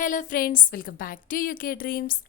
Hello friends, welcome back to U K Dreams.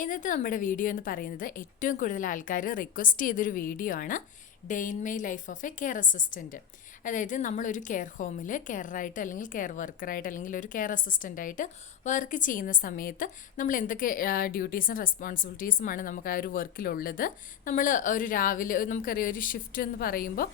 ഇന്നത്തെ നമ്മുടെ video എന്ന് പറയുന്നത് ഏറ്റവും കൂടുതൽ ആൾക്കാർ റിക്വസ്റ്റ് ചെയ്തൊരു വീഡിയോ ആണ്. Day in my life of A care assistant. അതായത് നമ്മളൊരു കെയർ ഹോമിൽ കെയറായിട്ട് അല്ലെങ്കിൽ കെയർ വർക്കറായിട്ട് അല്ലെങ്കിൽ ഒരു കെയർ അസിസ്റ്റൻ്റായിട്ട് വർക്ക് ചെയ്യുന്ന സമയത്ത് നമ്മൾ എന്തൊക്കെ ഡ്യൂട്ടീസും റെസ്പോൺസിബിലിറ്റീസുമാണ് നമുക്ക് ആ ഒരു വർക്കിലുള്ളത്. നമ്മൾ ഒരു രാവിലെ നമുക്കറിയാം, ഒരു ഷിഫ്റ്റ് എന്ന് പറയുമ്പോൾ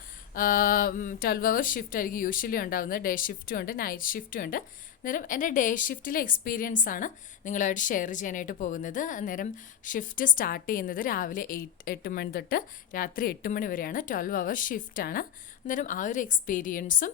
12 അവർ ഷിഫ്റ്റ് ആയിരിക്കും യൂഷ്വലി ഉണ്ടാകുന്നത്. ഡേ ഷിഫ്റ്റും ഉണ്ട്, നൈറ്റ് ഷിഫ്റ്റും ഉണ്ട്. അന്നേരം എൻ്റെ ഡേ ഷിഫ്റ്റിലെ എക്സ്പീരിയൻസ് ആണ് നിങ്ങളായിട്ട് ഷെയർ ചെയ്യാനായിട്ട് പോകുന്നത്. അന്നേരം ഷിഫ്റ്റ് സ്റ്റാർട്ട് ചെയ്യുന്നത് രാവിലെ 8 മണി തൊട്ട് രാത്രി 8 മണി വരെയാണ്. 12 അവർ ഷിഫ്റ്റാണ്. അന്നേരം ആ ഒരു എക്സ്പീരിയൻസും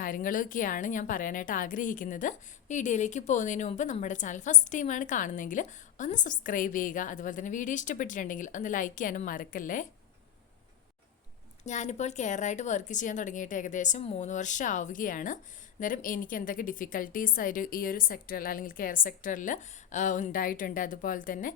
കാര്യങ്ങളൊക്കെയാണ് ഞാൻ പറയാനായിട്ട് ആഗ്രഹിക്കുന്നത്. വീഡിയോയിലേക്ക് പോകുന്നതിന് മുമ്പ് നമ്മുടെ ചാനൽ ഫസ്റ്റ് ടൈമാണ് കാണുന്നതെങ്കിൽ ഒന്ന് സബ്സ്ക്രൈബ് ചെയ്യുക. അതുപോലെ തന്നെ വീഡിയോ ഇഷ്ടപ്പെട്ടിട്ടുണ്ടെങ്കിൽ ഒന്ന് ലൈക്ക് ചെയ്യാനും മറക്കല്ലേ. ഞാനിപ്പോൾ കെയറായിട്ട് വർക്ക് ചെയ്യാൻ തുടങ്ങിയിട്ട് ഏകദേശം 3 വർഷം ആവുകയാണ്. അന്നേരം എനിക്ക് എന്തൊക്കെ ഡിഫിക്കൽട്ടീസ് ആയിട്ട് ഈ ഒരു സെക്ടറിൽ അല്ലെങ്കിൽ കെയർ സെക്ടറിൽ ഉണ്ടായിട്ടുണ്ട്, അതുപോലെ തന്നെ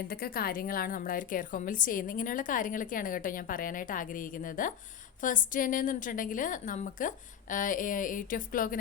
എന്തൊക്കെ കാര്യങ്ങളാണ് നമ്മൾ ആ ഒരു കെയർ ഹോമിൽ ചെയ്യുന്നത്, ഇങ്ങനെയുള്ള കാര്യങ്ങളൊക്കെയാണ് കേട്ടോ ഞാൻ പറയാനായിട്ട് ആഗ്രഹിക്കുന്നത്. ഫസ്റ്റ് തന്നെ എന്ന് പറഞ്ഞിട്ടുണ്ടെങ്കിൽ നമുക്ക് 8 o'clock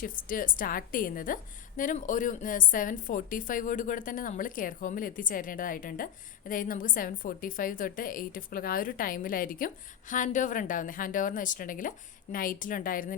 ഷിഫ്റ്റ് സ്റ്റാർട്ട് ചെയ്യുന്നത്. അന്നേരം ഒരു 7:45 കൂടെ തന്നെ നമ്മൾ കെയർ ഹോമിൽ എത്തിച്ചേരേണ്ടതായിട്ടുണ്ട്. അതായത് നമുക്ക് 7:45 തൊട്ട് 8 o'clock ആ ഒരു ടൈമിലായിരിക്കും ഹാൻഡ് ഓവർ ഉണ്ടാകുന്നത്. ഹാൻഡ് ഓവർ എന്ന് വെച്ചിട്ടുണ്ടെങ്കിൽ നൈറ്റിലുണ്ടായിരുന്ന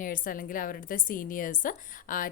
നേഴ്സ് അല്ലെങ്കിൽ അവരുടെ സീനിയേഴ്സ്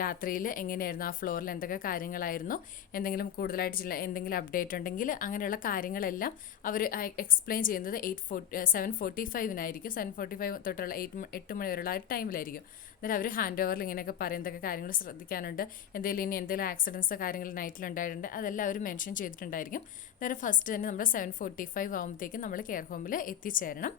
രാത്രിയിൽ എങ്ങനെയായിരുന്നു, ആ ഫ്ലോറിൽ എന്തൊക്കെ കാര്യങ്ങളായിരുന്നു, എന്തെങ്കിലും കൂടുതലായിട്ട് എന്തെങ്കിലും അപ്ഡേറ്റ് ഉണ്ടെങ്കിൽ അങ്ങനെയുള്ള കാര്യങ്ങളെല്ലാം അവർ എക്സ്പ്ലെയിൻ ചെയ്യുന്നത് 7:45 7:45 തൊട്ടുള്ള 8 മണി വരെയുള്ള ആ ഒരു ടൈമിലായിരിക്കും. അന്നേരം അവർ ഹാൻഡ് ഓവറിൽ ഇങ്ങനെയൊക്കെ പറയും എന്തൊക്കെ കാര്യങ്ങൾ ശ്രദ്ധിക്കാനുണ്ട്, എന്തെങ്കിലും ആക്സിഡൻസ് കാര്യങ്ങൾ നൈറ്റിലുണ്ടായിട്ടുണ്ട്, അതെല്ലാം അവർ മെൻഷൻ ചെയ്തിട്ടുണ്ടായിരിക്കും. അന്നേരം ഫസ്റ്റ് തന്നെ നമ്മൾ 7:45 ആകുമ്പോഴത്തേക്കും നമ്മൾ കെയർ ഹോമിൽ എത്തിച്ചേരണം.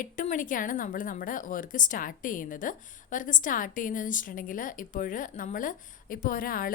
8 മണിക്കാണ് നമ്മൾ നമ്മുടെ വർക്ക് സ്റ്റാർട്ട് ചെയ്യുന്നത്. വർക്ക് സ്റ്റാർട്ട് ചെയ്യുന്നതെന്ന് വെച്ചിട്ടുണ്ടെങ്കിൽ ഇപ്പോൾ ഒരാൾ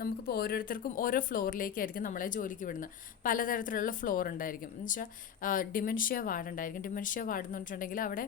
നമുക്കിപ്പോൾ ഓരോരുത്തർക്കും ഓരോ ഫ്ലോറിലേക്കായിരിക്കും നമ്മളെ ജോലിക്ക് വിടുന്നത്. പലതരത്തിലുള്ള ഫ്ലോർ ഉണ്ടായിരിക്കും. എന്ന് വെച്ചാൽ ഡിമെൻഷ്യ വാർഡ് ഉണ്ടായിരിക്കും. ഡിമെൻഷ്യ വാർഡ് എന്ന് പറഞ്ഞിട്ടുണ്ടെങ്കിൽ അവിടെ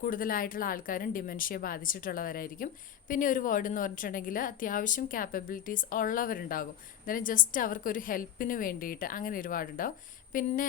കൂടുതലായിട്ടുള്ള ആൾക്കാരും ഡിമെൻഷ്യ ബാധിച്ചിട്ടുള്ളവരായിരിക്കും. പിന്നെ ഒരു വാർഡ് എന്ന് പറഞ്ഞിട്ടുണ്ടെങ്കിൽ അത്യാവശ്യം ക്യാപ്പബിലിറ്റീസ് ഉള്ളവരുണ്ടാകും. അന്നേരം ജസ്റ്റ് അവർക്കൊരു ഹെൽപ്പിന് വേണ്ടിയിട്ട് അങ്ങനെ ഒരു വാർഡ് ഉണ്ടാവും. പിന്നെ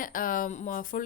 ഫുൾ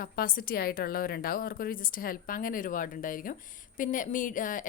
കപ്പാസിറ്റി ആയിട്ടുള്ളവരുണ്ടാവും, അവർക്കൊരു ജസ്റ്റ് ഹെൽപ്പ് അങ്ങനെ ഒരു വാർഡ് ഉണ്ടായിരിക്കും. പിന്നെ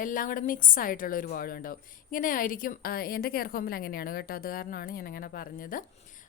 എല്ലാം കൂടെ മിക്സ് ആയിട്ടുള്ള ഒരു വാർഡും ഉണ്ടാവും. ഇങ്ങനെ ആയിരിക്കും എൻ്റെ കെയർ ഹോമിൽ അങ്ങനെയാണ് കേട്ടോ. അത് കാരണമാണ് ഞാൻ അങ്ങനെ പറഞ്ഞത്.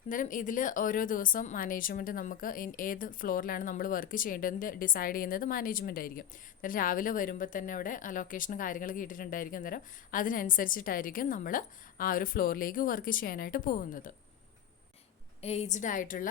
അന്നേരം ഇതിൽ ഓരോ ദിവസം മാനേജ്മെൻറ്റ് നമുക്ക് ഏത് ഫ്ലോറിലാണ് നമ്മൾ വർക്ക് ചെയ്യേണ്ടതെന്ന് ഡിസൈഡ് ചെയ്യുന്നത് മാനേജ്മെൻ്റ് ആയിരിക്കും. അന്നേരം രാവിലെ വരുമ്പോൾ തന്നെ അവിടെ ലൊക്കേഷനും കാര്യങ്ങൾ കിട്ടിയിട്ടുണ്ടായിരിക്കും. അന്നേരം അതിനനുസരിച്ചിട്ടായിരിക്കും നമ്മൾ ആ ഒരു ഫ്ലോറിലേക്ക് വർക്ക് ചെയ്യാനായിട്ട് പോകുന്നത്. ഏജ്ഡ് ആയിട്ടുള്ള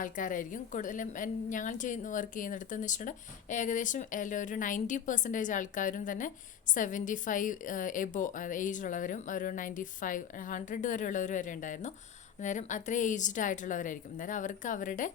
ആൾക്കാരായിരിക്കും കൂടുതലും ഞങ്ങൾ വർക്ക് ചെയ്യുന്നിടത്തെന്ന് വെച്ചിട്ടുണ്ടെങ്കിൽ ഏകദേശം ഒരു 90% ആൾക്കാരും തന്നെ 75 എബോ ഏജ് ഉള്ളവരും ഒരു 95 100 വരെയുള്ളവർ വരെ ഉണ്ടായിരുന്നു. അന്നേരം അത്ര ഏജ്ഡ് ആയിട്ടുള്ളവരായിരിക്കും. അന്നേരം അവർക്ക് അവരുടെ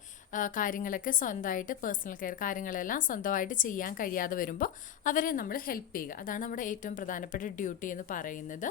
കാര്യങ്ങളൊക്കെ സ്വന്തമായിട്ട് പേഴ്സണൽ കെയർ കാര്യങ്ങളെല്ലാം സ്വന്തമായിട്ട് ചെയ്യാൻ കഴിയാതെ വരുമ്പോൾ അവരെ നമ്മൾ ഹെൽപ്പ് ചെയ്യുക. അതാണ് നമ്മുടെ ഏറ്റവും പ്രധാനപ്പെട്ട ഡ്യൂട്ടി എന്ന് പറയുന്നത്.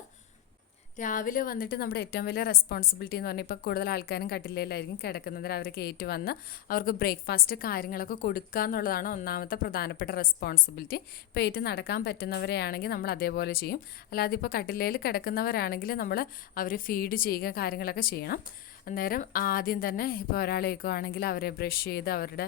രാവിലെ വന്നിട്ട് നമ്മുടെ ഏറ്റവും വലിയ റെസ്പോൺസിബിലിറ്റി എന്ന് പറഞ്ഞാൽ ഇപ്പോൾ കൂടുതൽ ആൾക്കാരും കട്ടിലയിലായിരിക്കും കിടക്കുന്നത്. അവർക്ക് ഏറ്റു വന്ന് അവർക്ക് ബ്രേക്ക്ഫാസ്റ്റ് കാര്യങ്ങളൊക്കെ കൊടുക്കുക എന്നുള്ളതാണ് ഒന്നാമത്തെ പ്രധാനപ്പെട്ട റെസ്പോൺസിബിലിറ്റി. ഇപ്പോൾ ഏറ്റു നടക്കാൻ പറ്റുന്നവരെയാണെങ്കിൽ നമ്മൾ അതേപോലെ ചെയ്യും. അല്ലാതെ ഇപ്പോൾ കട്ടിലയിൽ കിടക്കുന്നവരാണെങ്കിൽ നമ്മൾ അവർ ഫീഡ് ചെയ്യുക കാര്യങ്ങളൊക്കെ ചെയ്യണം. അന്നേരം ആദ്യം തന്നെ ഇപ്പോൾ ഒരാൾ കേൾക്കുകയാണെങ്കിൽ അവരെ ബ്രഷ് ചെയ്ത് അവരുടെ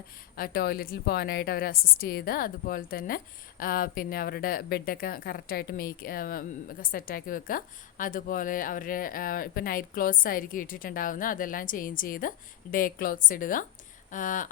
ടോയ്ലറ്റിൽ പോകാനായിട്ട് അവരെ അസിസ്റ്റ് ചെയ്ത്, അതുപോലെ തന്നെ പിന്നെ അവരുടെ ബെഡൊക്കെ കറക്റ്റായിട്ട് സെറ്റാക്കി വെക്കുക. അതുപോലെ അവരുടെ ഇപ്പോൾ നൈറ്റ് ക്ലോത്ത്സ് ആയിരിക്കും ഇട്ടിട്ടുണ്ടാകുന്നത്, അതെല്ലാം ചേഞ്ച് ചെയ്ത് ഡേ ക്ലോത്ത്സ് ഇടുക.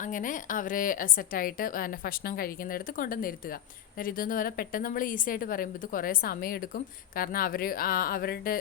അങ്ങനെ അവരെ സെറ്റായിട്ട് ഭക്ഷണം കഴിക്കുന്നിടത്ത് കൊണ്ടുവന്നിരുത്തുക. അന്നേരം ഇതെന്ന് പറഞ്ഞാൽ പെട്ടെന്ന് നമ്മൾ ഈസി ആയിട്ട് പറയുമ്പോൾ ഇത് കുറേ സമയം എടുക്കും. കാരണം അവരുടെ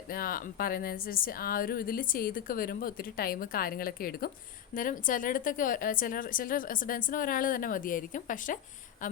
പറയുന്നതനുസരിച്ച് ആ ഒരു ഇതിൽ ചെയ്തൊക്കെ വരുമ്പോൾ ഒത്തിരി ടൈം കാര്യങ്ങളൊക്കെ എടുക്കും. അന്നേരം ചിലയിടത്തൊക്കെ ചില റെസിഡൻസിന് ഒരാൾ തന്നെ മതിയായിരിക്കും. പക്ഷേ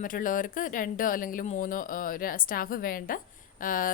മറ്റുള്ളവർക്ക് 2 അല്ലെങ്കിൽ 3 സ്റ്റാഫ് വേണ്ട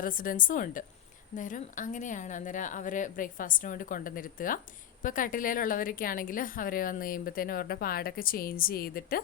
റെസിഡൻസും ഉണ്ട്. അന്നേരം അങ്ങനെയാണ്. അന്നേരം അവരെ ബ്രേക്ക്ഫാസ്റ്റിന് വേണ്ടി കൊണ്ടുവന്നിരുത്തുക. ഇപ്പോൾ കട്ടിലയിലുള്ളവരൊക്കെ ആണെങ്കിൽ അവരെ വന്ന് കഴിയുമ്പോഴത്തേനും അവരുടെ പാടൊക്കെ ചേഞ്ച് ചെയ്തിട്ട്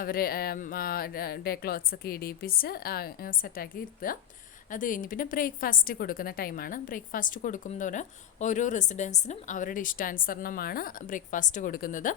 അവരെ ഡേ ക്ലോത്ത്സൊക്കെ ഇടിയിപ്പിച്ച് സെറ്റാക്കി ഇരുത്തുക. അത് കഴിഞ്ഞ് പിന്നെ ബ്രേക്ക്ഫാസ്റ്റ് കൊടുക്കുന്ന ടൈമാണ്. ബ്രേക്ക്ഫാസ്റ്റ് കൊടുക്കുമ്പോൾ ഓരോ റെസിഡൻസിനും അവരുടെ ഇഷ്ടാനുസരണമാണ് ബ്രേക്ക്ഫാസ്റ്റ് കൊടുക്കുന്നത്.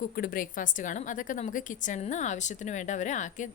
കുക്ക്ഡ് ബ്രേക്ക്ഫാസ്റ്റ് കാണും. അതൊക്കെ നമുക്ക് കിച്ചണിൽ നിന്ന് ആവശ്യത്തിന് വേണ്ടി അവരെ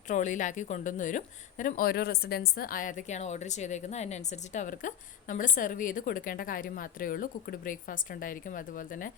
ട്രോളിയിലാക്കി കൊണ്ടുവന്ന് വരും. അന്നേരം ഓരോ റെസിഡൻസ് ഏതൊക്കെയാണ് ഓർഡർ ചെയ്തേക്കുന്നത് അതിനനുസരിച്ചിട്ട് അവർക്ക് നമ്മൾ സെർവ് ചെയ്ത് കൊടുക്കേണ്ട കാര്യം മാത്രമേ ഉള്ളൂ. കുക്ക്ഡ് ബ്രേക്ക്ഫാസ്റ്റ് ഉണ്ടായിരിക്കും. അതുപോലെ തന്നെ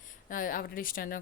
അവരുടെ ഇഷ്ടം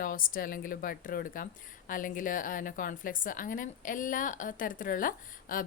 ടോസ്റ്റ് അല്ലെങ്കിൽ ബട്ടർ കൊടുക്കാം. അല്ലെങ്കിൽ കോൺഫ്ലെക്സ്, അങ്ങനെ എല്ലാ തരത്തിലുള്ള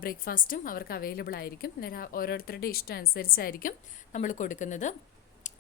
ബ്രേക്ക്ഫാസ്റ്റും അവർക്ക് അവൈലബിൾ ആയിരിക്കും. ഓരോരുത്തരുടെ ഇഷ്ടം അനുസരിച്ചായിരിക്കും നമ്മൾ കൊടുക്കുന്നത്.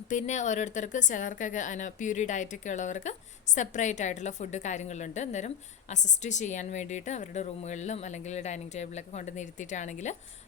പിന്നെ ഓരോരുത്തർക്ക് ചിലർക്കൊക്കെ പ്യൂരി ഡയറ്റൊക്കെ ഉള്ളവർക്ക് സെപ്പറേറ്റ് ആയിട്ടുള്ള ഫുഡ് കാര്യങ്ങളുണ്ട്. അന്നേരം അസിസ്റ്റ് ചെയ്യാൻ വേണ്ടിയിട്ട് അവരുടെ റൂമുകളിലും അല്ലെങ്കിൽ ഡൈനിങ് ടേബിളിലൊക്കെ കൊണ്ട് നിർത്തിയിട്ടാണെങ്കിൽ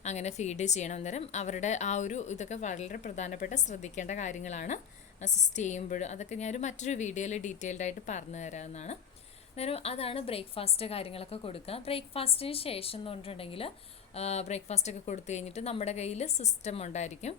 അങ്ങനെ ഫീഡ് ചെയ്യണം. അന്നേരം അവരുടെ ആ ഒരു ഇതൊക്കെ വളരെ പ്രധാനപ്പെട്ട ശ്രദ്ധിക്കേണ്ട കാര്യങ്ങളാണ്. അസിസ്റ്റ് ചെയ്യുമ്പോഴും അതൊക്കെ ഞാനൊരു മറ്റൊരു വീഡിയോയിൽ ഡീറ്റെയിൽഡ് ആയിട്ട് പറഞ്ഞു തരാമെന്നാണ്. അന്നേരം അതാണ് ബ്രേക്ക്ഫാസ്റ്റ് കാര്യങ്ങളൊക്കെ കൊടുക്കുക. ബ്രേക്ക്ഫാസ്റ്റിന് ശേഷം എന്ന് പറഞ്ഞിട്ടുണ്ടെങ്കിൽ ബ്രേക്ക്ഫാസ്റ്റൊക്കെ കൊടുത്തു കഴിഞ്ഞിട്ട് നമ്മുടെ കയ്യിൽ സിസ്റ്റം ഉണ്ടായിരിക്കും.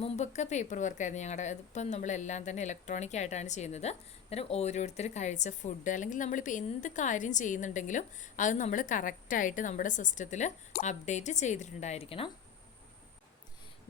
മുമ്പൊക്കെ പേപ്പർ വർക്കായിരുന്നു ഞങ്ങളുടെ, അതിപ്പം നമ്മളെല്ലാം തന്നെ ഇലക്ട്രോണിക് ആയിട്ടാണ് ചെയ്യുന്നത്. അന്നേരം ഓരോരുത്തർ കഴിച്ച ഫുഡ് അല്ലെങ്കിൽ നമ്മളിപ്പോൾ എന്ത് കാര്യം ചെയ്യുന്നുണ്ടെങ്കിലും അത് നമ്മൾ കറക്റ്റായിട്ട് നമ്മുടെ സിസ്റ്റത്തിൽ അപ്ഡേറ്റ് ചെയ്തിട്ടുണ്ടായിരിക്കണം.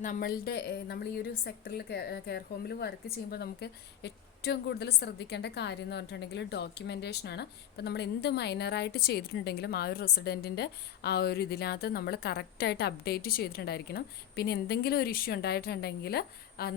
നമ്മൾ ഈ ഒരു സെക്ടറിൽ കെയർ ഹോമിൽ വർക്ക് ചെയ്യുമ്പോൾ നമുക്ക് ഏറ്റവും കൂടുതൽ ശ്രദ്ധിക്കേണ്ട കാര്യം എന്ന് പറഞ്ഞിട്ടുണ്ടെങ്കിൽ ഡോക്യുമെൻറ്റേഷനാണ്. ഇപ്പോൾ നമ്മൾ എന്ത് മൈനറായിട്ട് ചെയ്തിട്ടുണ്ടെങ്കിലും ആ ഒരു റെസിഡൻറ്റിൻ്റെ ആ ഒരു ഇതിനകത്ത് നമ്മൾ കറക്റ്റായിട്ട് അപ്ഡേറ്റ് ചെയ്തിട്ടുണ്ടായിരിക്കണം. പിന്നെ എന്തെങ്കിലും ഒരു ഇഷ്യൂ ഉണ്ടായിട്ടുണ്ടെങ്കിൽ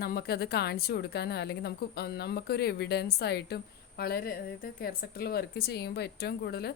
നമുക്കത് കാണിച്ചു കൊടുക്കാനോ അല്ലെങ്കിൽ നമുക്കൊരു എവിഡൻസ് ആയിട്ടും വളരെ, അതായത് കെയർ സെക്ടറിൽ വർക്ക് ചെയ്യുമ്പോൾ ഏറ്റവും കൂടുതൽ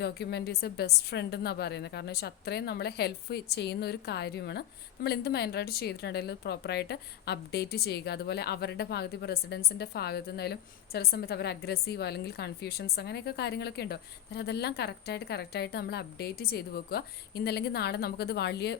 document is A best friend എന്നാണ് പറയുന്നത്. കാരണം വെച്ചാൽ അത്രയും നമ്മളെ ഹെൽപ്പ് ചെയ്യുന്ന ഒരു കാര്യമാണ്. നമ്മൾ എന്ത് മൈൻഡായിട്ട് ചെയ്തിട്ടുണ്ടെങ്കിലും പ്രോപ്പറായിട്ട് അപ്ഡേറ്റ് ചെയ്യുക. അതുപോലെ അവരുടെ ഭാഗത്ത്, ഇപ്പോൾ റെസിഡൻസിൻ്റെ ഭാഗത്തു നിന്നായാലും ചില സമയത്ത് അവർ അഗ്രസീവ് അല്ലെങ്കിൽ കൺഫ്യൂഷൻസ് അങ്ങനെയൊക്കെ കാര്യങ്ങളൊക്കെ ഉണ്ടോ, അതെല്ലാം കറക്റ്റായിട്ട് നമ്മൾ അപ്ഡേറ്റ് ചെയ്ത് വെക്കുക. ഇന്നല്ലെങ്കിൽ നാളെ നമുക്കത്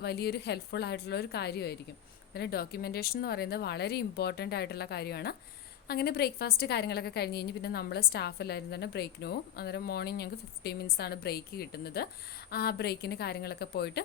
വലിയൊരു ഹെൽപ്ഫുൾ ആയിട്ടുള്ള ഒരു കാര്യമായിരിക്കും. അങ്ങനെ ഡോക്യുമെൻറ്റേഷൻ എന്ന് പറയുന്നത് വളരെ ഇമ്പോർട്ടൻ്റ് ആയിട്ടുള്ള കാര്യമാണ്. അങ്ങനെ ബ്രേക്ക്ഫാസ്റ്റ് കാര്യങ്ങളൊക്കെ കഴിഞ്ഞ് കഴിഞ്ഞ് പിന്നെ നമ്മൾ സ്റ്റാഫെല്ലാവരും തന്നെ ബ്രേക്കിന് പോകും. അന്നേരം മോർണിംഗ് ഞങ്ങൾക്ക് 15 മിനിറ്റ്സാണ് ബ്രേക്ക് കിട്ടുന്നത്. ആ ബ്രേക്കിന് കാര്യങ്ങളൊക്കെ പോയിട്ട്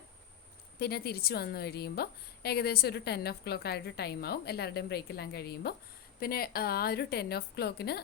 പിന്നെ തിരിച്ചു വന്നു കഴിയുമ്പോൾ ഏകദേശം ഒരു 10 ആയിട്ട് ടൈമാവും എല്ലാവരുടെയും ബ്രേക്കെല്ലാം കഴിയുമ്പോൾ. പിന്നെ ആ ഒരു 10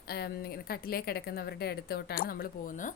കട്ടിലേക്ക് കിടക്കുന്നവരുടെ അടുത്തോട്ടാണ് നമ്മൾ പോകുന്നത്.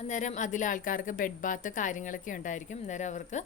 അന്നേരം അതിലെ ആൾക്കാർക്ക് ബെഡ് ബാത്ത് കാര്യങ്ങളൊക്കെ ഉണ്ടായിരിക്കും. അന്നേരം അവർക്ക്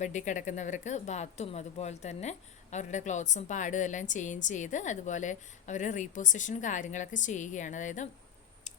ബെഡിൽ കിടക്കുന്നവർക്ക് ബാത്തും അതുപോലെ തന്നെ അവരുടെ ക്ലോത്ത്സും പാഡും എല്ലാം ചേഞ്ച് ചെയ്ത് അതുപോലെ അവർ റീപൊസിഷൻ കാര്യങ്ങളൊക്കെ ചെയ്യുകയാണ്. അതായത്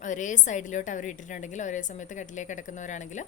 ഒരേ സൈഡിലോട്ട് അവർ ഇട്ടിട്ടുണ്ടെങ്കിൽ ഒരേ സമയത്ത് കട്ടിലേക്ക് കിടക്കുന്നവരാണെങ്കിൽ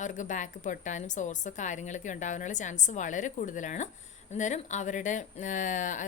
അവർക്ക് ബാക്ക് പൊട്ടാനും സോഴ്സ് കാര്യങ്ങളൊക്കെ ഉണ്ടാകാനുള്ള ചാൻസ് വളരെ കൂടുതലാണ്. അന്നേരം അവരുടെ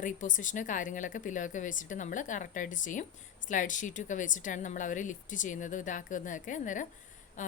റീപൊസിഷന് കാര്യങ്ങളൊക്കെ പില്ലോ ഒക്കെ വെച്ചിട്ട് നമ്മൾ കറക്റ്റായിട്ട് ചെയ്യും. സ്ലൈഡ് ഷീറ്റൊക്കെ വെച്ചിട്ടാണ് നമ്മൾ അവരെ ലിഫ്റ്റ് ചെയ്യുന്നത് ഇതാക്കുന്നതൊക്കെ. അന്നേരം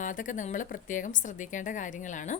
അതൊക്കെ നമ്മൾ പ്രത്യേകം ശ്രദ്ധിക്കേണ്ട കാര്യങ്ങളാണ്.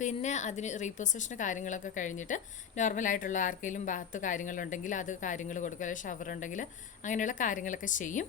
പിന്നെ അതിന് റീപൊസിഷന് കാര്യങ്ങളൊക്കെ കഴിഞ്ഞിട്ട് നോർമലായിട്ടുള്ള ആർക്കെങ്കിലും ബാത്ത് കാര്യങ്ങളുണ്ടെങ്കിൽ അത് കാര്യങ്ങൾ കൊടുക്കുക, അല്ലെങ്കിൽ ഷവർ ഉണ്ടെങ്കിൽ അങ്ങനെയുള്ള കാര്യങ്ങളൊക്കെ ചെയ്യും.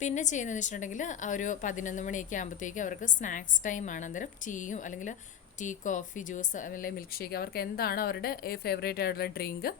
പിന്നെ ചെയ്യുന്നതെന്ന് വെച്ചിട്ടുണ്ടെങ്കിൽ ഒരു 11 മണിയൊക്കെ ആകുമ്പോഴത്തേക്കും അവർക്ക് സ്നാക്സ് ടൈമാണ്. അന്നേരം ടീയും അല്ലെങ്കിൽ ടീ, കോഫി, ജ്യൂസ് അല്ലെങ്കിൽ മിൽക്ക് ഷേക്ക്, അവർക്ക് എന്താണോ അവരുടെ ഫേവറേറ്റ് ആയിട്ടുള്ള ഡ്രിങ്ക്,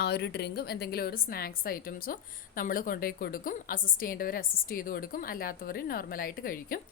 ആ ഒരു ഡ്രിങ്കും എന്തെങ്കിലും ഒരു സ്നാക്സ് ഐറ്റംസും നമ്മൾ കൊണ്ടുപോയി കൊടുക്കും. അസിസ്റ്റ് ചെയ്യേണ്ടവർ അസിസ്റ്റ് ചെയ്ത് കൊടുക്കും, അല്ലാത്തവർ നോർമലായിട്ട് കഴിക്കും.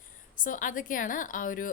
സോ അതൊക്കെയാണ് ആ ഒരു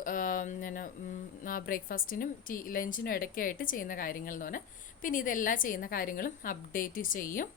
ബ്രേക്ക്ഫാസ്റ്റിനും ലഞ്ചിനും ഇടയ്ക്കായിട്ട് ചെയ്യുന്ന കാര്യങ്ങൾ എന്ന് പറഞ്ഞാൽ. പിന്നെ ഇതെല്ലാം ചെയ്യുന്ന കാര്യങ്ങളും അപ്ഡേറ്റ് ചെയ്യും.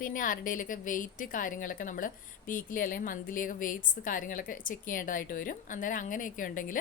പിന്നെ ആരുടെയിലൊക്കെ വെയിറ്റ് കാര്യങ്ങളൊക്കെ നമ്മൾ വീക്ക്ലി അല്ലെങ്കിൽ മന്ത്ലിയൊക്കെ വെയ്റ്റ്സ് കാര്യങ്ങളൊക്കെ ചെക്ക് ചെയ്യേണ്ടതായിട്ട് വരും. അന്നേരം അങ്ങനെയൊക്കെ ഉണ്ടെങ്കിൽ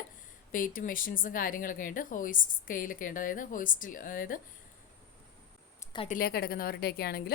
വെയിറ്റ് മെഷീൻസും കാര്യങ്ങളൊക്കെ ഉണ്ട്. ഹോയിസ്റ്റ് സ്കെയിലൊക്കെ ഉണ്ട്. അതായത് കട്ടിലേക്ക് കിടക്കുന്നവരുടെയൊക്കെ ആണെങ്കിൽ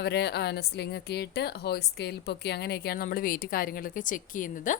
അവരെ സ്ലിങ്ങൊക്കെ ഇട്ട് ഹോയിസ്റ്റ് സ്കെയിൽ പൊക്കി അങ്ങനെയൊക്കെയാണ് നമ്മൾ വെയിറ്റ് കാര്യങ്ങളൊക്കെ ചെക്ക് ചെയ്യുന്നത്.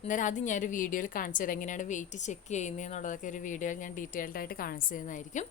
അന്നേരം അത് ഞാനൊരു വീഡിയോയിൽ കാണിച്ചു തരാം, എങ്ങനെയാണ് വെയിറ്റ് ചെക്ക് ചെയ്യുന്നത് എന്നുള്ളതൊക്കെ ഒരു വീഡിയോയിൽ ഞാൻ ഡീറ്റെയിൽഡായിട്ട് കാണിച്ചു തരുന്നതായിരിക്കും.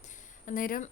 അന്നേരം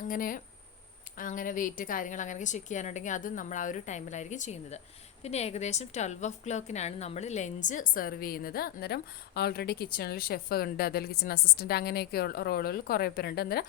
അങ്ങനെ വെയിറ്റ് കാര്യങ്ങൾ അങ്ങനെയൊക്കെ ചെക്ക് ചെയ്യാനുണ്ടെങ്കിൽ അതും നമ്മൾ ആ ഒരു ടൈമിലായിരിക്കും ചെയ്യുന്നത്. പിന്നെ ഏകദേശം 12 നമ്മൾ ലഞ്ച് സെർവ് ചെയ്യുന്നത്. അന്നേരം ഓൾറെഡി കിച്ചണിൽ ഷെഫ് ഉണ്ട്, അതിൽ കിച്ചൺ അസിസ്റ്റൻറ്റ് അങ്ങനെയൊക്കെ റോളുകൾ കുറേ പേരുണ്ട്. അന്നേരം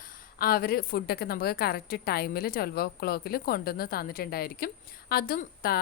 അവർ ഫുഡൊക്കെ നമുക്ക് കറക്റ്റ് ടൈമിൽ 12 കൊണ്ടുവന്ന് തന്നിട്ടുണ്ടായിരിക്കും. അതും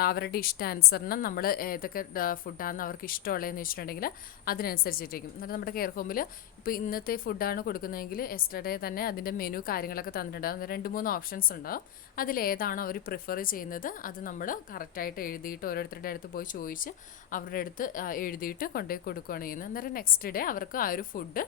അവരുടെ ഇഷ്ടാനുസരണം നമ്മൾ ഏതൊക്കെ ഫുഡാണെന്ന് അവർക്ക് ഇഷ്ടമുള്ളതെന്ന് വെച്ചിട്ടുണ്ടെങ്കിൽ അതിനനുസരിച്ചിട്ടിരിക്കും. എന്നിട്ട് നമ്മുടെ കെയർ ഹോമിൽ ഇപ്പോൾ ഇന്നത്തെ ഫുഡാണ് കൊടുക്കുന്നതെങ്കിൽ യെസ്റ്റർഡേ തന്നെ അതിൻ്റെ മെനു കാര്യങ്ങളൊക്കെ തന്നിട്ടുണ്ടാകും. 2-3 ഓപ്ഷൻസ് ഉണ്ടാകും. അതിലേതാണോ അവർ പ്രിഫർ ചെയ്യുന്നത് അത് നമ്മൾ കറക്റ്റായിട്ട് എഴുതിയിട്ട് ഓരോരുത്തരുടെ അടുത്ത് പോയി ചോദിച്ച് അവരുടെ അടുത്ത് എഴുതിയിട്ട് കൊണ്ടുപോയി കൊടുക്കുകയാണ് ചെയ്യുന്നത്. അന്നേരം നെക്സ്റ്റ് ഡേ അവർക്ക് ആ ഒരു ഫുഡ്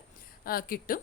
കിട്ടും.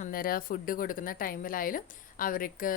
അന്നേരം ഫുഡ് കൊടുക്കുന്ന ടൈമിലായാലും അവർക്ക്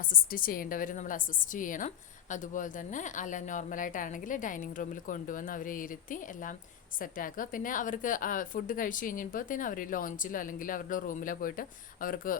അസിസ്റ്റ് ചെയ്യേണ്ടവർ നമ്മൾ അസിസ്റ്റ് ചെയ്യണം. അതുപോലെ തന്നെ അല്ല നോർമലായിട്ടാണെങ്കിൽ ഡൈനിങ് റൂമിൽ കൊണ്ടുവന്ന് അവരെ ഇരുത്തി എല്ലാം സെറ്റാക്കുക. പിന്നെ അവർക്ക് ഫുഡ് കഴിച്ച് കഴിഞ്ഞപ്പോഴത്തേനും അവർ ലോഞ്ചിലോ അല്ലെങ്കിൽ അവരുടെ റൂമിലോ പോയിട്ട് അവർക്ക്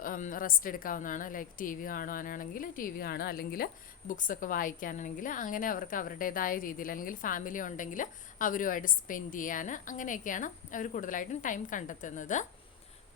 റെസ്റ്റ് എടുക്കാവുന്നതാണ്. ലൈക്ക് TV കാണുവാനാണെങ്കിൽ TV കാണുക, അല്ലെങ്കിൽ ബുക്സൊക്കെ വായിക്കാനാണെങ്കിൽ അങ്ങനെ അവർക്ക് അവരുടേതായ രീതിയിൽ, അല്ലെങ്കിൽ ഫാമിലി ഉണ്ടെങ്കിൽ അവരുമായിട്ട് സ്പെൻഡ് ചെയ്യാൻ അങ്ങനെയൊക്കെയാണ് അവർ കൂടുതലായിട്ടും ടൈം കണ്ടെത്തുന്നത്.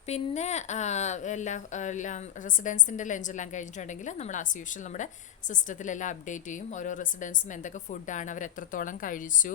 പിന്നെ എല്ലാം റെസിഡൻസിൻ്റെ ലഞ്ചെല്ലാം കഴിഞ്ഞിട്ടുണ്ടെങ്കിൽ നമ്മൾ ആസ് യൂഷ്വൽ നമ്മുടെ സിസ്റ്റത്തിലെല്ലാം അപ്ഡേറ്റ് ചെയ്യും. ഓരോ റെസിഡൻസും എന്തൊക്കെ ഫുഡാണ് അവർ എത്രത്തോളം കഴിച്ചു,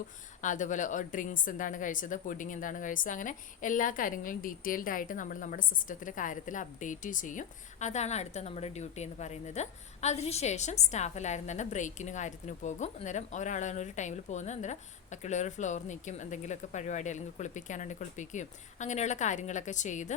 അതുപോലെ ഡ്രിങ്ക്സ് എന്താണ് കഴിച്ചത്, പുഡിങ് എന്താണ് കഴിച്ചത്, അങ്ങനെ എല്ലാ കാര്യങ്ങളും ഡീറ്റെയിൽഡ് ആയിട്ട് നമ്മൾ നമ്മുടെ സിസ്റ്റത്തിലെ കാര്യത്തിൽ അപ്ഡേറ്റ് ചെയ്യും. അതാണ് അടുത്ത നമ്മുടെ ഡ്യൂട്ടി എന്ന് പറയുന്നത്. അതിനുശേഷം സ്റ്റാഫ് എല്ലാവരും തന്നെ ബ്രേക്കിന് കാര്യത്തിന് പോകും. അന്നേരം ഒരാളാണ് ഒരു ടൈമിൽ പോകുന്നത്, അന്നേരം ബാക്കിയുള്ളവർ ഫ്ലോർ നിൽക്കും, എന്തെങ്കിലുമൊക്കെ പരിപാടി അല്ലെങ്കിൽ കുളിപ്പിക്കാനുണ്ടെങ്കിൽ കുളിപ്പിക്കുകയും അങ്ങനെയുള്ള കാര്യങ്ങളൊക്കെ ചെയ്ത്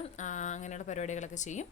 അങ്ങനെയുള്ള പരിപാടികളൊക്കെ ചെയ്യും.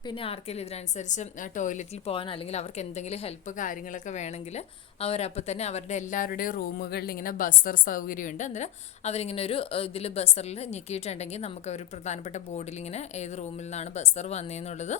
പിന്നെ ആർക്കെങ്കിലും ഇതിനനുസരിച്ച് ടോയ്ലറ്റിൽ പോകാൻ അല്ലെങ്കിൽ അവർക്ക് എന്തെങ്കിലും ഹെൽപ്പ് കാര്യങ്ങളൊക്കെ വേണമെങ്കിൽ അവരപ്പോൾ തന്നെ അവരുടെ എല്ലാവരുടെയും റൂമുകളിൽ ഇങ്ങനെ ബസർ സൗകര്യമുണ്ട്. അന്നേരം അവരിങ്ങനെ ഒരു ഇതിൽ ബസറിൽ ഞെക്കിയിട്ടുണ്ടെങ്കിൽ നമുക്ക് ഒരു പ്രധാനപ്പെട്ട ബോർഡിൽ ഇങ്ങനെ ഏത് റൂമിൽ നിന്നാണ് ബസർ വന്നതെന്നുള്ളത്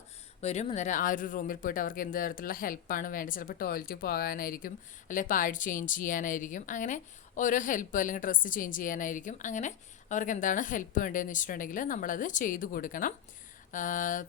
വരും. അന്നേരം ആ ഒരു റൂമിൽ പോയിട്ട് അവർക്ക് എന്ത് തരത്തിലുള്ള ഹെൽപ്പാണ് വേണ്ടത്, ചിലപ്പോൾ ടോയ്ലറ്റിൽ പോകാനായിരിക്കും, അല്ലെങ്കിൽ പാഡ് ചേഞ്ച് ചെയ്യാനായിരിക്കും, അങ്ങനെ ഓരോ ഹെൽപ്പ്, അല്ലെങ്കിൽ ഡ്രസ്സ് ചേഞ്ച് ചെയ്യാനായിരിക്കും, അങ്ങനെ അവർക്ക് എന്താണ് ഹെൽപ്പ് വേണ്ടതെന്ന് വെച്ചിട്ടുണ്ടെങ്കിൽ നമ്മളത് ചെയ്തു കൊടുക്കണം.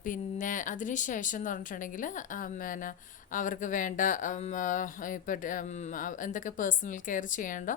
പിന്നെ അതിന് ശേഷം എന്ന് പറഞ്ഞിട്ടുണ്ടെങ്കിൽ പിന്നെ അവർക്ക് വേണ്ട ഇപ്പം എന്തൊക്കെ പേഴ്സണൽ കെയർ ചെയ്യേണ്ടോ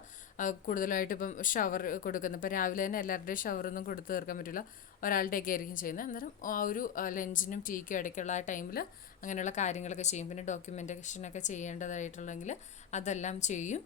കൂടുതലായിട്ട് ഇപ്പം ഷവർ കൊടുക്കുന്നത്, ഇപ്പോൾ രാവിലെ തന്നെ എല്ലാവരുടെയും ഷവറൊന്നും കൊടുത്ത് തീർക്കാൻ പറ്റില്ല, ഒരാളുടെയൊക്കെ ആയിരിക്കും ചെയ്യുന്നത്. അന്നേരം ആ ഒരു ലഞ്ചിനും ടീക്കും ഇടയ്ക്കുള്ള ആ ടൈമിൽ അങ്ങനെയുള്ള കാര്യങ്ങളൊക്കെ ചെയ്യും. പിന്നെ ഡോക്യുമെൻറ്റേഷനൊക്കെ ചെയ്യേണ്ടതായിട്ടുണ്ടെങ്കിൽ അതെല്ലാം ചെയ്യും.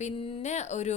പിന്നെ ഒരു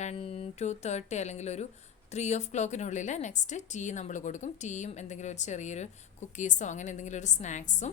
2:30 അല്ലെങ്കിൽ ഒരു 3 നെക്സ്റ്റ് ടീ നമ്മൾ കൊടുക്കും. ടീയും എന്തെങ്കിലും ഒരു ചെറിയൊരു കുക്കീസോ അങ്ങനെ എന്തെങ്കിലും ഒരു സ്നാക്സും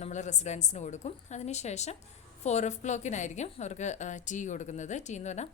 നമ്മൾ റെസിഡൻസിന് കൊടുക്കും. അതിനുശേഷം 4 അവർക്ക് ടീ കൊടുക്കുന്നത്. ടീ എന്ന് പറഞ്ഞാൽ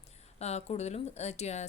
കൂടുതലും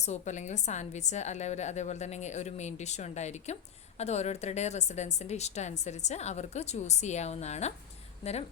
സൂപ്പ് അല്ലെങ്കിൽ സാൻഡ്വിച്ച് അല്ലെങ്കിൽ അതേപോലെ തന്നെ ഒരു മെയിൻ ഡിഷും ഉണ്ടായിരിക്കും. അത് ഓരോരുത്തരുടെ റെസിഡൻസിൻ്റെ ഇഷ്ടം അനുസരിച്ച് അവർക്ക് ചൂസ് ചെയ്യാവുന്നതാണ്. അന്നേരം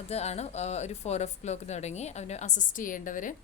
അതാണ് ഒരു 4 തുടങ്ങി അവന് അസിസ്റ്റ് ചെയ്യണം.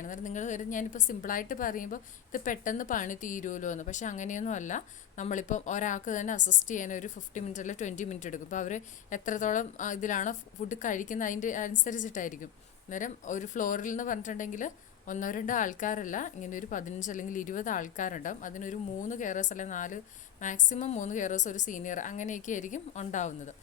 അന്നേരം നിങ്ങൾ ഞാനിപ്പോൾ സിമ്പിളായിട്ട് പറയുമ്പോൾ ഇത് പെട്ടെന്ന് പണി തീരുമല്ലോ എന്ന്, പക്ഷേ അങ്ങനെയൊന്നും അല്ല. നമ്മളിപ്പോൾ ഒരാൾക്ക് തന്നെ അസിസ്റ്റ് ചെയ്യാൻ ഒരു 50 മിനിറ്റ് അല്ലെങ്കിൽ 20 മിനിറ്റ് എടുക്കും. അപ്പോൾ അവർ എത്രത്തോളം ഇതിലാണോ ഫുഡ് കഴിക്കുന്നത് അതിൻ്റെ അനുസരിച്ചിട്ടായിരിക്കും. അന്നേരം ഒരു ഫ്ലോറിൽ എന്ന് പറഞ്ഞിട്ടുണ്ടെങ്കിൽ 1-2 ആൾക്കാരല്ല, ഇങ്ങനെ ഒരു 15 അല്ലെങ്കിൽ 20 ആൾക്കാരുണ്ടാവും. അതിനൊരു 3 കെയറേഴ്സ് അല്ലെങ്കിൽ 4, മാക്സിമം 3 കെയറേഴ്സ്, ഒരു സീനിയർ, അങ്ങനെയൊക്കെ ആയിരിക്കും ഉണ്ടാവുന്നത്.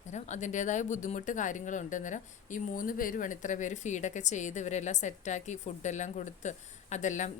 അന്നേരം അതിൻ്റേതായ ബുദ്ധിമുട്ട് കാര്യങ്ങളുണ്ട്. അന്നേരം ഈ 3 പേര് വേണം ഇത്ര പേര് ഫീഡൊക്കെ ചെയ്ത് ഇവരെല്ലാം സെറ്റാക്കി ഫുഡെല്ലാം കൊടുത്ത് അതെല്ലാം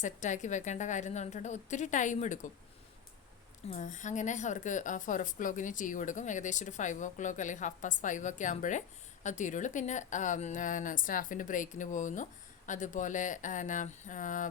സെറ്റാക്കി വെക്കേണ്ട കാര്യം എന്ന് പറഞ്ഞിട്ടുണ്ടെങ്കിൽ ഒത്തിരി ടൈം എടുക്കും. അങ്ങനെ അവർക്ക് 4 ടീ കൊടുക്കും. ഏകദേശം ഒരു 5 അല്ലെങ്കിൽ 5:30 ഒക്കെ ആകുമ്പോഴേ അത് തീരുള്ളൂ. പിന്നെ സ്റ്റാഫിൻ്റെ ബ്രേക്കിന് പോകുന്നു. അതുപോലെ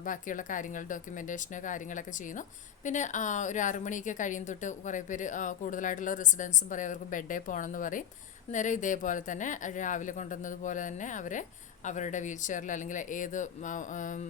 ബാക്കിയുള്ള കാര്യങ്ങൾ ഡോക്യുമെൻറ്റേഷന് കാര്യങ്ങളൊക്കെ ചെയ്യുന്നു. പിന്നെ ഒരു 6 മണിയൊക്കെ കഴിയും തൊട്ട് കുറേ പേര് കൂടുതലായിട്ടുള്ള റെസിഡൻസും പറയും അവർക്ക് ബെഡിൽ പോകണമെന്ന് പറയും. അന്നേരം ഇതേപോലെ തന്നെ രാവിലെ കൊണ്ടുവന്നതുപോലെ തന്നെ അവരെ അവരുടെ വീൽ ചെയറിൽ അല്ലെങ്കിൽ ഏത്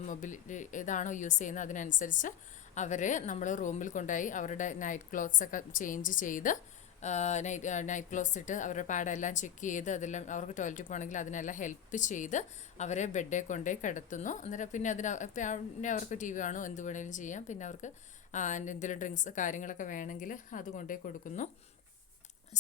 മൊബിലിറ്റി ഏതാണോ യൂസ് ചെയ്യുന്നത് അതിനനുസരിച്ച് അവരെ നമ്മൾ റൂമിൽ കൊണ്ടുപോയി അവരുടെ നൈറ്റ് ക്ലോത്ത്സൊക്കെ ചേഞ്ച് ചെയ്ത് നൈറ്റ് ക്ലോത്ത്സ് ഇട്ട് അവരുടെ പാടെല്ലാം ചെക്ക് ചെയ്ത് അതെല്ലാം അവർക്ക് ടോയ്ലറ്റിൽ പോകണമെങ്കിൽ അതിനെല്ലാം ഹെൽപ്പ് ചെയ്ത് അവരെ ബെഡിൽ കൊണ്ടുപോയി കിടത്തുന്നു. അന്നേരം പിന്നെ പിന്നെ അവർക്ക് ടി വി കാണും, എന്ത് വേണമെങ്കിലും ചെയ്യാം. പിന്നെ അവർക്ക് എന്തെങ്കിലും ഡ്രിങ്ക്സ് കാര്യങ്ങളൊക്കെ വേണമെങ്കിൽ അത് കൊണ്ടുപോയി കൊടുക്കുന്നു.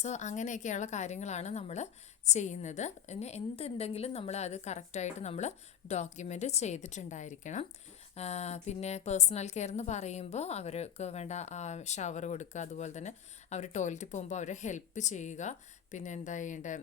സോ അങ്ങനെയൊക്കെയുള്ള കാര്യങ്ങളാണ് നമ്മൾ ചെയ്യുന്നത്. പിന്നെ എന്തുണ്ടെങ്കിലും നമ്മൾ അത് കറക്റ്റായിട്ട് നമ്മൾ ഡോക്യുമെൻ്റ് ചെയ്തിട്ടുണ്ടായിരിക്കണം. പിന്നെ പേഴ്സണൽ കെയർ എന്ന് പറയുമ്പോൾ അവർക്ക് വേണ്ട ഷവർ കൊടുക്കുക, അതുപോലെ തന്നെ അവർ ടോയ്ലറ്റിൽ പോകുമ്പോൾ അവരെ ഹെൽപ്പ് ചെയ്യുക. പിന്നെ എന്താ ചെയ്യേണ്ടത്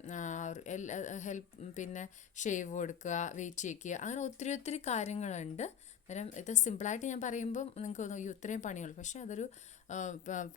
പിന്നെ ഷേവ് കൊടുക്കുക, വെയിറ്റ് ചെയ്യുക, അങ്ങനെ ഒത്തിരി കാര്യങ്ങളുണ്ട്. അന്നേരം ഇത് സിമ്പിളായിട്ട് ഞാൻ പറയുമ്പോൾ നിങ്ങൾക്ക് തോന്നും ഇത്രയും പണിയുള്ളൂ, പക്ഷേ അതൊരു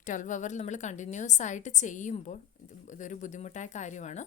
12 അവർ നമ്മൾ കണ്ടിന്യൂസ് ആയിട്ട് ചെയ്യുമ്പോൾ ഇതൊരു ബുദ്ധിമുട്ടായ കാര്യമാണ്.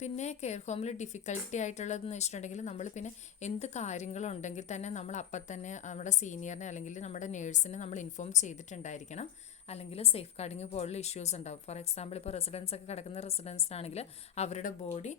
പിന്നെ കെയർ ഹോമിൽ ഡിഫിക്കൽട്ടി ആയിട്ടുള്ളതെന്ന് വെച്ചിട്ടുണ്ടെങ്കിൽ നമ്മൾ പിന്നെ എന്ത് കാര്യങ്ങളുണ്ടെങ്കിൽ തന്നെ നമ്മൾ അപ്പം തന്നെ നമ്മുടെ സീനിയറിനെ അല്ലെങ്കിൽ നമ്മുടെ നേഴ്സിനെ നമ്മൾ ഇൻഫോം ചെയ്തിട്ടുണ്ടായിരിക്കണം. അല്ലെങ്കിൽ സേഫ് ഗാർഡിങ് പോലുള്ള ഇഷ്യൂസ് ഉണ്ടാവും. ഫോർ എക്സാമ്പിൾ ഇപ്പോൾ റെസിഡൻസൊക്കെ കിടക്കുന്ന റെസിഡൻസിനാണെങ്കിൽ അവരുടെ ബോഡി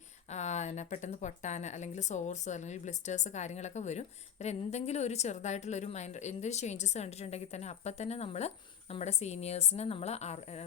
പെട്ടെന്ന് പൊട്ടാൻ അല്ലെങ്കിൽ സോർസ് അല്ലെങ്കിൽ ബ്ലിസ്റ്റേഴ്സ് കാര്യങ്ങളൊക്കെ വരും. എന്തെങ്കിലും ഒരു ചെറുതായിട്ടുള്ളൊരു എന്തൊരു ചേഞ്ചസ് കണ്ടിട്ടുണ്ടെങ്കിൽ തന്നെ അപ്പം തന്നെ നമ്മൾ നമ്മുടെ സീനിയേഴ്സിനെ നമ്മൾ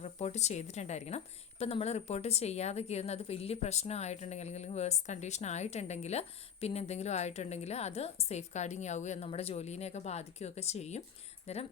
റിപ്പോർട്ട് ചെയ്തിട്ടുണ്ടായിരിക്കണം. ഇപ്പം നമ്മൾ റിപ്പോർട്ട് ചെയ്യാതെ കയറുന്ന അത് വലിയ പ്രശ്നമായിട്ടുണ്ടെങ്കിൽ അല്ലെങ്കിൽ വേഴ്സ് കണ്ടീഷൻ ആയിട്ടുണ്ടെങ്കിൽ പിന്നെ എന്തെങ്കിലും ആയിട്ടുണ്ടെങ്കിൽ അത് സേഫ് ഗാർഡിങ് ആവുകയും നമ്മുടെ ജോലിനെയൊക്കെ ബാധിക്കുകയൊക്കെ ചെയ്യും. അന്നേരം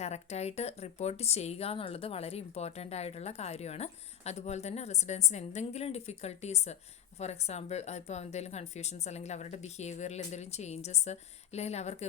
കറക്റ്റായിട്ട് റിപ്പോർട്ട് ചെയ്യുക എന്നുള്ളത് വളരെ ഇമ്പോർട്ടൻ്റ് ആയിട്ടുള്ള കാര്യമാണ്. അതുപോലെ തന്നെ റെസിഡൻസിന് എന്തെങ്കിലും ഡിഫിക്കൽട്ടീസ്, ഫോർ എക്സാമ്പിൾ ഇപ്പോൾ എന്തെങ്കിലും കൺഫ്യൂഷൻസ് അല്ലെങ്കിൽ അവരുടെ ബിഹേവിയറിൽ എന്തെങ്കിലും ചേഞ്ചസ് അല്ലെങ്കിൽ അവർക്ക്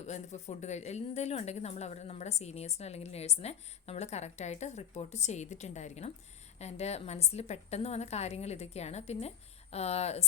ഫുഡ് എന്തെങ്കിലും ഉണ്ടെങ്കിൽ നമ്മൾ നമ്മുടെ സീനിയേഴ്സിനെ അല്ലെങ്കിൽ നേഴ്സിനെ നമ്മൾ കറക്റ്റായിട്ട് റിപ്പോർട്ട് ചെയ്തിട്ടുണ്ടായിരിക്കണം. എൻ്റെ മനസ്സിൽ പെട്ടെന്ന് വന്ന കാര്യങ്ങൾ ഇതൊക്കെയാണ്. പിന്നെ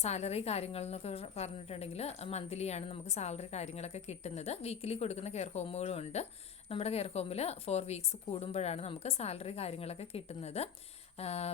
സാലറി കാര്യങ്ങൾ എന്നൊക്കെ പറഞ്ഞിട്ടുണ്ടെങ്കിൽ മന്ത്ലിയാണ് നമുക്ക് സാലറി കാര്യങ്ങളൊക്കെ കിട്ടുന്നത്. വീക്കിലി കൊടുക്കുന്ന കെയർ ഹോമുകളും ഉണ്ട്. നമ്മുടെ കെയർ ഹോമിൽ 4 വീക്സ് കൂടുമ്പോഴാണ് നമുക്ക് സാലറി കാര്യങ്ങളൊക്കെ കിട്ടുന്നത്.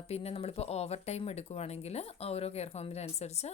പിന്നെ നമ്മളിപ്പോൾ ഓവർ ടൈം എടുക്കുവാണെങ്കിൽ ഓരോ കെയർ ഹോമിനനുസരിച്ച്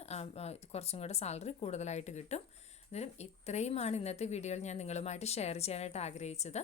കുറച്ചും കൂടെ സാലറി കൂടുതലായിട്ട് കിട്ടും. അന്നേരം ഇത്രയുമാണ് ഇന്നത്തെ വീഡിയോയിൽ ഞാൻ നിങ്ങളുമായിട്ട് ഷെയർ ചെയ്യാനായിട്ട് ആഗ്രഹിച്ചത്.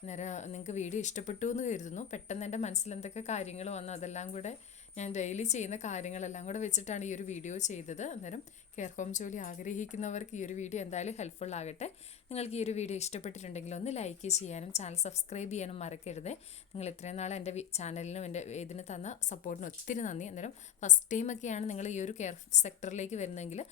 അന്നേരം നിങ്ങൾക്ക് വീഡിയോ ഇഷ്ടപ്പെട്ടു എന്ന് കരുതുന്നു. പെട്ടെന്ന് എൻ്റെ മനസ്സിൽ എന്തൊക്കെ കാര്യങ്ങൾ വന്നു അതെല്ലാം കൂടെ ഞാൻ ഡെയിലി ചെയ്യുന്ന കാര്യങ്ങളെല്ലാം കൂടെ വെച്ചിട്ടാണ് ഈ ഒരു വീഡിയോ ചെയ്തത്. അന്നേരം കെയർ ഹോം ജോലി ആഗ്രഹിക്കുന്നവർക്ക് ഈ ഒരു വീഡിയോ എന്തായാലും ഹെൽപ്ഫുൾ ആകട്ടെ. നിങ്ങൾക്ക് ഈ ഒരു വീഡിയോ ഇഷ്ടപ്പെട്ടിട്ടുണ്ടെങ്കിൽ ഒന്ന് ലൈക്ക് ചെയ്യാനും ചാനൽ സബ്സ്ക്രൈബ് ചെയ്യാനും മറക്കരുത്. നിങ്ങൾ ഇത്രയും നാൾ എൻ്റെ ചാനലിനും എൻ്റെ ഇതിന് തന്ന സപ്പോർട്ടിന് ഒത്തിരി നന്ദി. അന്നേരം ഫസ്റ്റ് ടൈമൊക്കെയാണ് നിങ്ങൾ ഈ ഒരു കെയർ സെക്ടറിലേക്ക് വരുന്നതെങ്കിൽ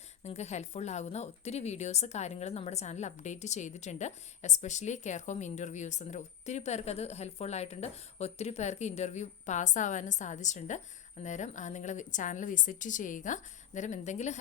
നിങ്ങൾക്ക് ഹെൽപ്ഫുൾ ആകുന്ന ഒത്തിരി വീഡിയോസ് കാര്യങ്ങൾ നമ്മുടെ ചാനൽ അപ്ഡേറ്റ് ചെയ്തിട്ടുണ്ട്. Especially care home interviews. അന്നേരം ഒത്തിരി പേർക്ക് അത് ഹെൽപ്ഫുൾ ആയിട്ടുണ്ട്. ഒത്തിരി പേർക്ക് ഇൻ്റർവ്യൂ പാസ്സാവാനും സാധിച്ചിട്ടുണ്ട്. അന്നേരം നിങ്ങൾ ചാനൽ വിസിറ്റ് ചെയ്യുക. അന്നേരം എന്തെങ്കിലും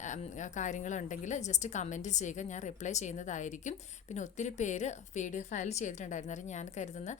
കാര്യങ്ങളുണ്ടെങ്കിൽ ജസ്റ്റ് കമൻറ്റ് ചെയ്യുക, ഞാൻ റിപ്ലൈ ചെയ്യുന്നതായിരിക്കും. പിന്നെ ഒത്തിരി പേര് PDF ഫയൽ ചെയ്തിട്ടുണ്ടായിരുന്നു. അന്നേരം ഞാൻ കരുതുന്ന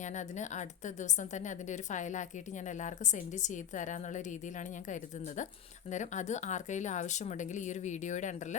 ഞാൻ അതിന് അടുത്ത ദിവസം തന്നെ അതിൻ്റെ ഒരു ഫയലാക്കിയിട്ട് ഞാൻ എല്ലാവർക്കും സെൻഡ് ചെയ്ത് തരാമെന്നുള്ള രീതിയിലാണ് ഞാൻ കരുതുന്നത്. അന്നേരം അത് ആർക്കെങ്കിലും ആവശ്യമുണ്ടെങ്കിൽ ഈ ഒരു വീഡിയോയുടെ അണ്ടറിൽ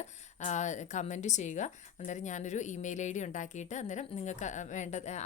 കമൻറ്റ് ചെയ്യുക. അന്നേരം ഞാനൊരു ഇമെയിൽ ID ഉണ്ടാക്കിയിട്ട് അന്നേരം നിങ്ങൾക്ക്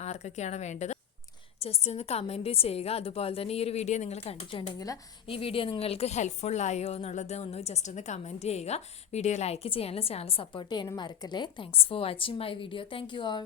ആർക്കൊക്കെയാണ് വേണ്ടത് ജസ്റ്റ് ഒന്ന് കമൻറ്റ് ചെയ്യുക. അതുപോലെ തന്നെ ഈ ഒരു വീഡിയോ നിങ്ങൾ കണ്ടിട്ടുണ്ടെങ്കിൽ ഈ വീഡിയോ നിങ്ങൾക്ക് ഹെൽപ്ഫുൾ ആയോ എന്നുള്ളത് ഒന്ന് ജസ്റ്റ് ഒന്ന് കമൻറ്റ് ചെയ്യുക. വീഡിയോ ലൈക്ക് ചെയ്യാനും ചാനൽ സപ്പോർട്ട് ചെയ്യാനും മറക്കല്ലേ. Thanks for watching my video. Thank you all.